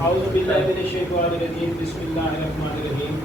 اعوذ باللہ من الشیطان الرجیم بسم اللہ الرحمن الرحیم۔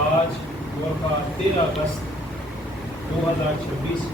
آج ورقہ 13 اگست 2026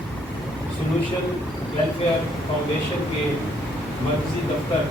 سولوشن ویلفیئر فاؤنڈیشن کے مرکزی دفتر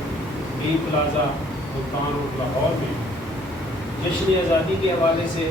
B plaza Multan road Lahore میں جشن آزادی کے حوالے سے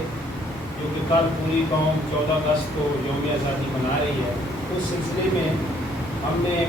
جو کہ کل پوری قوم 14 اگست کو یوم آزادی منا رہی ہے، اس سلسلے میں ہم نے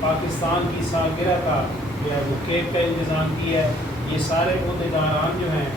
پاکستان کی سالگرہ کا جو ہے وہ کیک کا انتظام کیا ہے۔ یہ سارے عہدیداران جو ہیں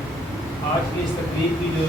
آج کی اس تقریب کی جو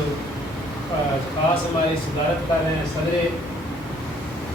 خاص ہماری صدارت کر رہے ہیں، صدر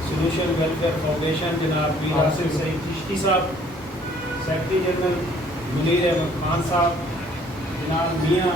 سولوشن ویلفیئر فاؤنڈیشن جناب میر حاصل سعید چشتی صاحب، سیکرٹری جنرل منیر احمد خان صاحب، جناب میاں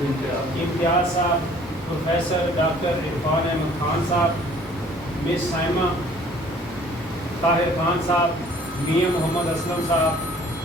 امتیاز صاحب، پروفیسر ڈاکٹر عرفان احمد خان صاحب، مس سائمہ طاہر خان صاحب، میاں محمد اسلم صاحب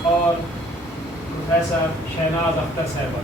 اور پروفیسر شہناز اختر صاحبہ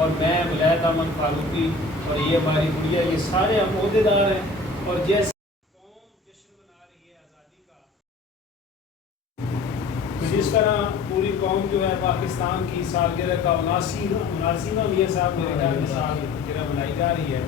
اور میں ولایت احمد فاروقی اور یہ ہماری گڑیا، یہ سارے ہم عہدیدار ہیں۔ اور جیسے قوم جشن منا رہی ہے آزادی کا، جس طرح پوری قوم جو ہے پاکستان کی سالگرہ کا 79واں میاں صاحب میرے خیال میں سالگرہ منائی جا رہی ہے،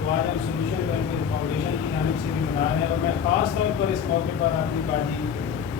تو آج ہم سولوشن ویلفیئر فاؤنڈیشن کی جانب سے بھی منا رہے ہیں۔ اور میں خاص طور پر اس موقع پر اپنی باجی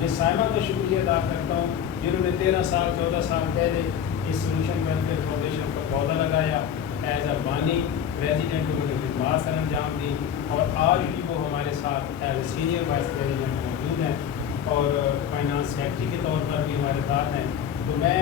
مس سائمہ کا شکریہ ادا کرتا ہوں، جنہوں نے 13 سال 14 سال پہلے اس سولوشن ویلفیئر فاؤنڈیشن کا پودا لگایا، ایز اے بانی پریزیڈنٹ انہوں نے خدمات سر انجام دی، اور آج بھی وہ ہمارے ساتھ as a senior vice president موجود ہیں اور فائنانس سیکرٹری کے طور پر بھی ہمارے ساتھ ہیں۔ تو میں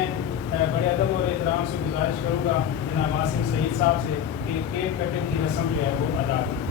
بڑے ادب اور احترام سے گزارش کروں گا جناب عاصم سعید صاحب سے کہ کیک کٹنگ کی رسم جو ہے وہ ادا کریں۔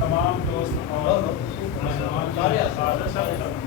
تمام دوست اور مہمان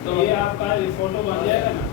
تو یہ آپ کا فوٹو بن جائے گا نا؟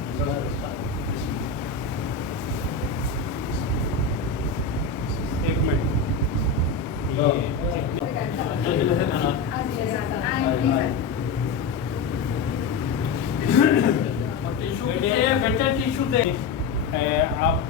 ایک منٹ،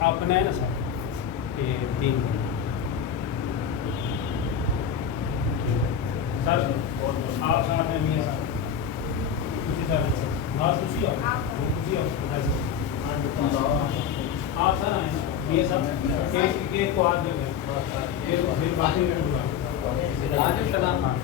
آپ بنائے نا سر، تین سر آپ ساتھ ہیں میاں صاحب، اسی طرح سے بات خوشی ہو آپ سر آئیں میاں صاحب، کیک کو ہاتھ دیں گے پھر باقی میں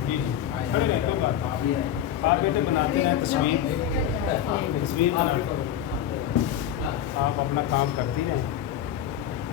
جی کھڑے رہیں، کوئی بات آپ بیٹے بناتے رہیں، تصویر بناتے، آپ اپنا کام کرتی رہیں،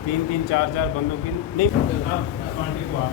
3 4 بندوں کی نہیں پارٹی کو آپ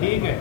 ٹھیک ہے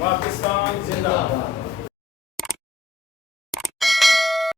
پاکستان زندہ باد۔